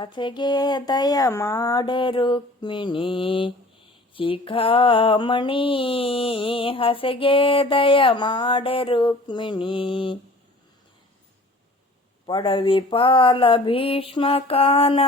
ಹಸೆಗೆ ದಯ ಮಾಡೆ ರುಕ್ಮಿಣಿ ಶಿಖಾಮಣಿ. ಹಸೆಗೆ ದಯ ಮಾಡೆ ರುಕ್ಮಿಣಿ. ಪಡವಿಪಾಲ ಭೀಷ್ಮಕಾನ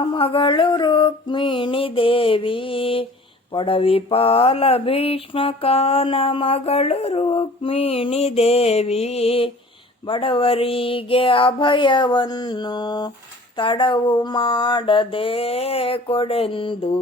ಮಗಳು ರುಕ್ಮಿಣಿ ದೇವಿ. ಪಡವಿಪಾಲ ಭೀಷ್ಮಕಾನ ಮಗಳು ರುಕ್ಮಿಣಿ ದೇವಿ. ಬಡವರಿಗೆ ಅಭಯವನ್ನು ತಡವು ಮಾಡದೆ ಕೊಡೆಂದು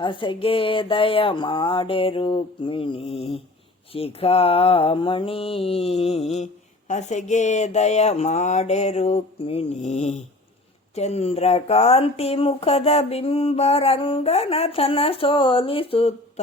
ಹಸೆಗೆ ದಯ ಮಾಡೆ ರುಕ್ಮಿಣಿ ಶಿಖಾಮಣಿ. ಹಸೆಗೆ ದಯ ಮಾಡೆ ರುಕ್ಮಿಣಿ. ಚಂದ್ರಕಾಂತಿ ಮುಖದ ಬಿಂಬ ರಂಗನಾಥನ ಸೋಲಿಸುತ್ತ.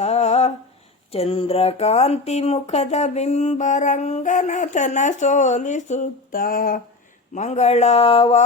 ಚಂದ್ರಕಾಂತಿ ಮುಖದ ಬಿಂಬ ರಂಗನಾಥನ ಸೋಲಿಸುತ್ತ. ಮಂಗಳವಾದ್ಯದೋಳು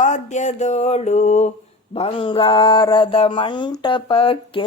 ಬಂಗಾರದ ಮಂಟಪಕ್ಕೆ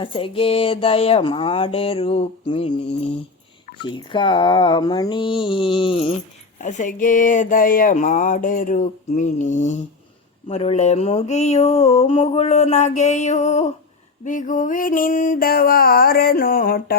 ಹಸೆಗೆ ದಯ ಮಾಡೆ ರುಕ್ಮಿಣಿ ಶಿಖಾಮಣಿ. ಹಸೆಗೆ ದಯ ಮಾಡೆ ರುಕ್ಮಿಣಿ. ಮರುಳೆ ಮುಗಿಯು ಮುಗುಳು ನಗೆಯು ಬಿಗುವಿನಿಂದ ವಾರ ನೋಟ.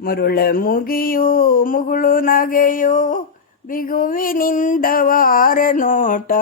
ಮರುಳೆ ಮುಗಿಯು ಮುಗುಳು ನಗೆಯು ಬಿಗುವಿನಿಂದ ವಾರ ನೋಟ.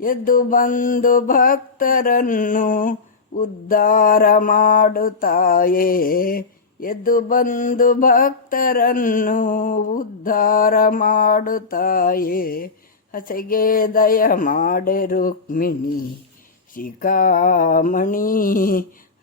ಎದ್ದು ಬಂದು ಭಕ್ತರನ್ನು ಉದ್ಧಾರ ಮಾಡುತ್ತಾಯೇ. ಎದ್ದು ಬಂದು ಭಕ್ತರನ್ನು ಉದ್ಧಾರ ಮಾಡುತ್ತಾಯೇ. ಹಸೆಗೆ ದಯ ಮಾಡೆ ರುಕ್ಮಿಣಿ ಶಿಖಾಮಣಿ.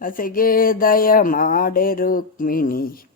ಹಸೆಗೆ ದಯ ಮಾಡೆ ರುಕ್ಮಿಣಿ.